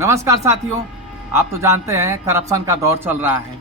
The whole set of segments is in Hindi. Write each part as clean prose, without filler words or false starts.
नमस्कार साथियों, आप तो जानते हैं करप्शन का दौर चल रहा है।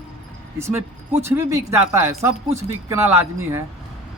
इसमें कुछ भी बिक जाता है, सब कुछ बिकना लाजमी है।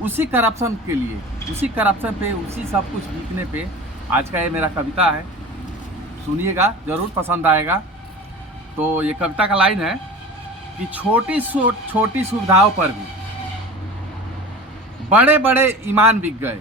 उसी करप्शन के लिए, उसी करप्शन पे, उसी सब कुछ बिकने पे आज का ये मेरा कविता है। सुनिएगा, ज़रूर पसंद आएगा। तो ये कविता का लाइन है कि छोटी सुविधाओं पर भी बड़े बड़े ईमान बिक गए।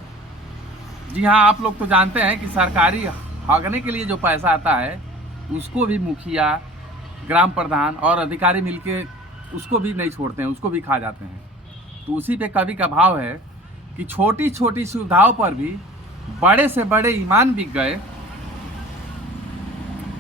जी हाँ, आप लोग तो जानते हैं कि सरकारी हगने के लिए जो पैसा आता है उसको भी मुखिया, ग्राम प्रधान और अधिकारी मिलके उसको भी नहीं छोड़ते हैं, उसको भी खा जाते हैं। तो उसी पे कवि का भाव है कि छोटी छोटी सुविधाओं पर भी बड़े से बड़े ईमान बिक गए।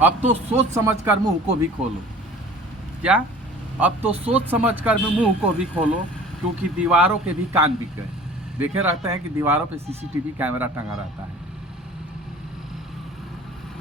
अब तो सोच समझ कर मुंह को भी खोलो। क्या? अब तो सोच समझ कर मुंह को भी खोलो, क्योंकि दीवारों के भी कान बिक गए। देखे रहते हैं कि दीवारों पे सीसीटीवी कैमरा टंगा रहता है।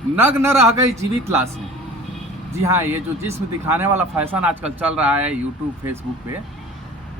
नग्न रह गई जीवित लाशें। जी हाँ, ये जो जिस्म दिखाने वाला फैशन आजकल चल रहा है यूट्यूब फेसबुक पे,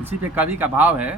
उसी पे कवि का भाव है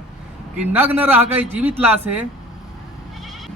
कि नग्न रह गई जीवित लाशें,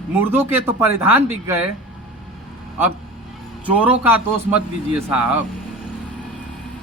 मुर्दों के तो परिधान बिक गए। अब चोरों का दोष मत दीजिए साहब।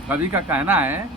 कवि का कहना है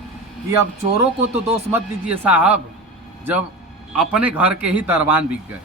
कि अब चोरों को तो दोष मत दीजिए साहब, जब अपने घर के ही दरबान बिक गए।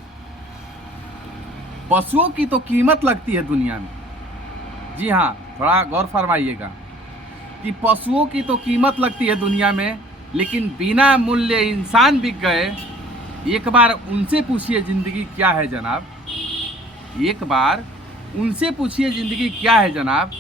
पशुओं की तो कीमत लगती है दुनिया में। जी हाँ, थोड़ा गौर फरमाइएगा कि पशुओं की तो कीमत लगती है दुनिया में, लेकिन बिना मूल्य इंसान बिक गए। एक बार उनसे पूछिए जिंदगी क्या है जनाब। एक बार उनसे पूछिए जिंदगी क्या है जनाब,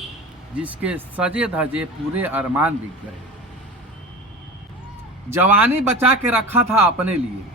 जिसके सजे धजे पूरे अरमान बिक गए। जवानी बचा के रखा था अपने लिए।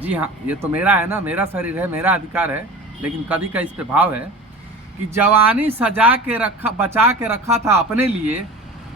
जी हाँ, ये तो मेरा है ना, मेरा शरीर है, मेरा अधिकार है। लेकिन कवि का इस पे भाव है कि जवानी बचा के रखा था अपने लिए,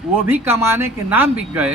वो भी कमाने के नाम बिक गए।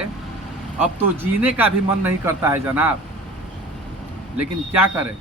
अब तो जीने का भी मन नहीं करता है जनाब, लेकिन क्या करें,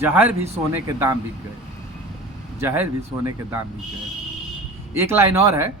जहर भी सोने के दाम बिक गए। जहर भी सोने के दाम बिक गए। एक लाइन और है,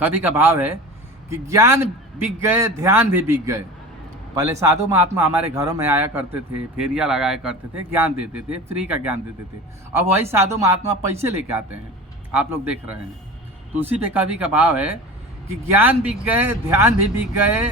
कवि का भाव है कि ज्ञान बिक गए, ध्यान भी बिक गए। पहले साधु महात्मा हमारे घरों में आया करते थे, फेरिया लगाया करते थे, ज्ञान देते थे, फ्री का ज्ञान देते थे। अब वही साधु महात्मा पैसे लेके आते हैं, आप लोग देख रहे हैं। तो उसी पे कवि का भाव है कि ज्ञान बिक गए, ध्यान भी बिक गए।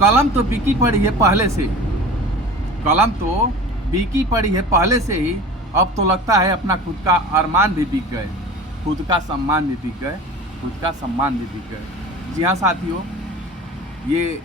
कलम तो बिकी पड़ी है पहले से, कलम तो बिकी पड़ी है पहले से ही। अब तो लगता है अपना खुद का अरमान भी बिक गए, खुद का सम्मान भी बिक गए, खुद का सम्मान भी बिक गए। जी हाँ साथियों, ये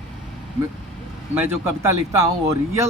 मैं जो कविता लिखता हूँ वो रियल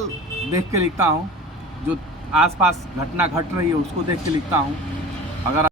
देख के लिखता हूँ, जो आसपास घटना घट रही है उसको देख के लिखता हूँ। अगर